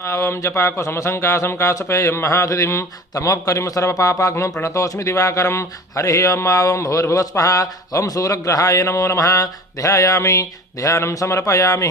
ओं जपाकुसुमसङ्कासं काशपेयं महाधुतिं तमोपकरिं सर्वपापाग्नं प्रणतोऽस्मि दिवाकरं हरिः ओं भूर्भुवस्पः ओं सूर्यग्रहाय नमो नमः। ध्यायामि ध्यानं समर्पयामि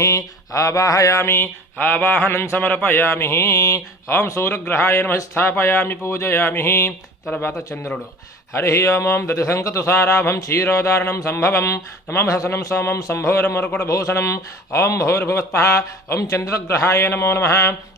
आवाहयामि आवाहनं समर्पयामि ओं सूर्यग्रहाय नमः स्थापयामि पूजयामि। తర్వాత చంద్రుడు హరి ఓం దతిశంకతుసారాభం క్షీరోదారణం సంభవం నమః హసనం సోమం సంభోరమరుకుడభూషణం ఓం భూర్భువస్పః ఓం చంద్రగ్రహాయ నమో నమః।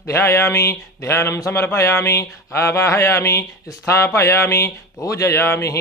ధ్యాయామి ధ్యానం సమర్పయామి ఆవాహయామి స్థాపయామి పూజయామి।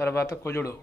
తర్వాత కుజుడు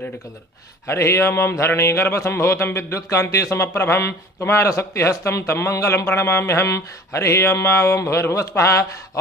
रेड कलर हरि ओं धरणी गर्भसंभूतं विद्युत्कांति समप्रभं कुमारशक्तिहस्तं तं मंगलं प्रणमाम्यहं। हरि ओं भूर्भुवस्पः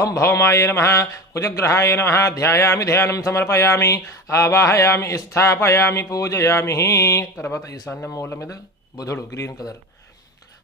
ओं भौमाय नमः कुजग्रहाय नमः। ध्यायामि ध्यानं समर्पयामि आवाहयामि स्थापयामि पूजयामि। తర్వాత ఈశాన్య మూలమిద బుధుడు గ్రీన్ కలర్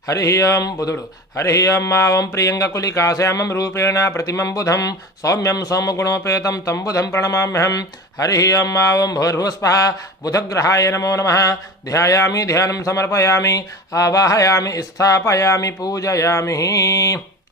हरि ओं बुधुडु हरि ओं प्रियंगकुलिकाश्यामं रूपेण प्रतिमं बुधं सौम्यं सोमगुणोपेतं तं बुधं प्रणमाम्यहं। हरि ओं भूर्भुवस्पः बुधग्रहाय नमो नमः। ध्यायामि ध्यानं समर्पयामि आवाहयामि स्थापयामि पूजयामि।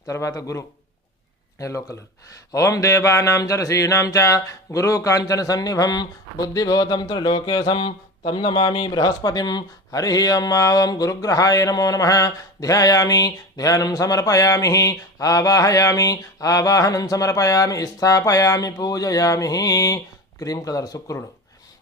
తర్వాత गुरु येलो कलर ओं देवानां च ऋषीणां च गुरु कांचन सन्निभं बुद्धिभूतं त्रिलोकेशं तं नमामि बृहस्पतिं। हरि ओं गुरुग्रहाय नमो नमः। ध्यायामि ध्यानं समर्पयामि आवाहयामि आवाहनं समर्पयामि स्थापयामि पूजयामि। क्रीम कलर शुक्रुడు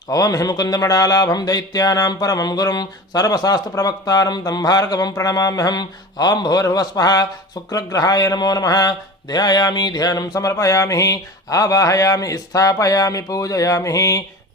ओं हिमकुन्दमडालाभं दैत्यानां परमं गुरुं सर्वशास्त्रप्रवक्तारं तं भार्गवं प्रणमाम्यहं। ओं भूर्भुवस्पः शुक्रग्रहाय नमो नमः। ध्यायामि ध्यानं समर्पयामि आवाहयामि स्थापयामि पूजयामि।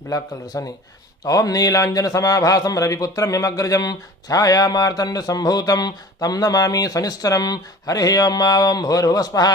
ब्लैक कलर शनि ओं नीलांजन समाभासं रविपुत्रं यमग्रजं छायामार्तंड संभूतं तं नमामि शनिश्चरं। हरि ओं भूर्भुवस्पः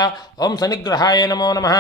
ओं शनिग्रहाय नमो नमः।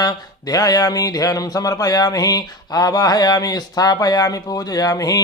ध्यायामि ध्यानं समर्पयामि आवाहयामि स्थापयामि पूजयामि।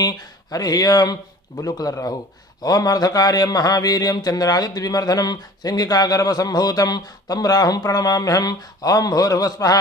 हरि ओं ब्लू कलर राहु ओं अर्धकार्यं महावीर्यं चंद्रादित्यविमर्दनं सिंहिकागर्भसंभूतं तं राहुं प्रणमाम्यहं। ओं भूर्भुवस्पः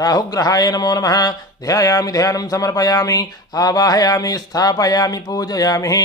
राहुग्रहाय नमो नमः। ध्यायामि ध्यानं समर्पयामि आवाहयामि स्थापयामि पूजयामि।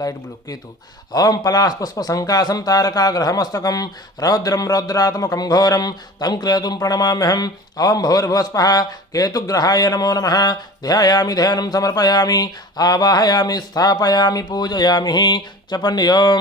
लाइट ब्लू केतु ओं पलाशपुष्पसंकाशं तारकाग्रहमस्तकं रौद्रं रौद्रात्मकं घोरं तं क्रेतुं प्रणमाम्यहं। ओं भूर्भुवस्पः केतुग्रहाय नमो नमः। ध्यायामि ध्यानं समर्पयामि आवाहयामि स्थापयामि पूजयामि। चपण्यों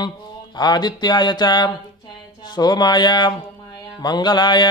आदित्याय च सोमाय मंगलाय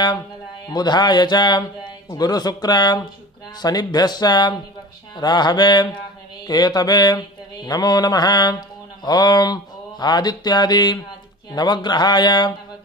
बुधाय च गुरुशुक्र शनिभ्यश्च राहवे केतवे नमो नमः। ओं आदित्यादि नवग्रहाय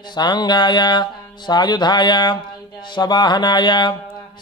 सांगाय सायुधाय सवाहनाय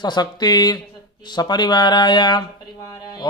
सशक्ति सपरिवाराय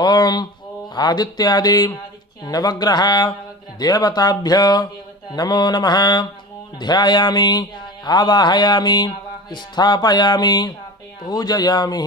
ओं आदित्यादि नवग्रह देवताभ्यो नमो नमः। ध्यायामि आवाहयामि स्थापयामि पूजयामि।